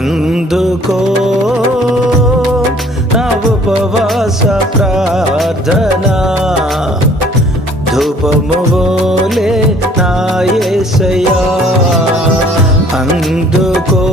అందుకో నా ఉపవాస ప్రార్థనా, ధూపము వోలే నా యేసయ్యా. అందుకో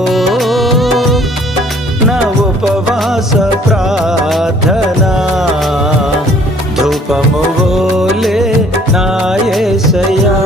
నా ఉపవాస ప్రార్థనా, ధూపము వోలే నా యేసయ్యా.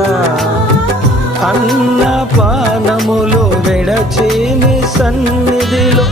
అన్నపానములు విడచి నీ సన్నిధిలో,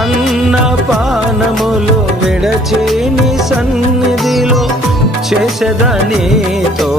అన్నపానములు విడచి నీ సన్నిధిలో చేసేదనీతో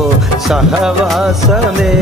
సహవాసమే,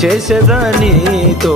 చేసేదనీతో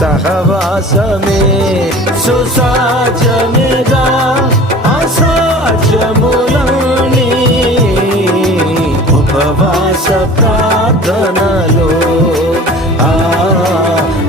సహవాసమే. సుసాధ్యమేగా అసాధ్యములని ఉపవాస ప్రార్థనలో,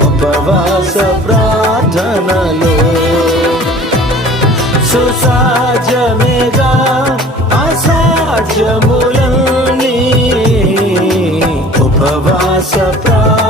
ఉపవాస ప్రార్థనలో. సుసాధ్యమేగా అసాధ్యములని ఉపవాస ప్రార్థన.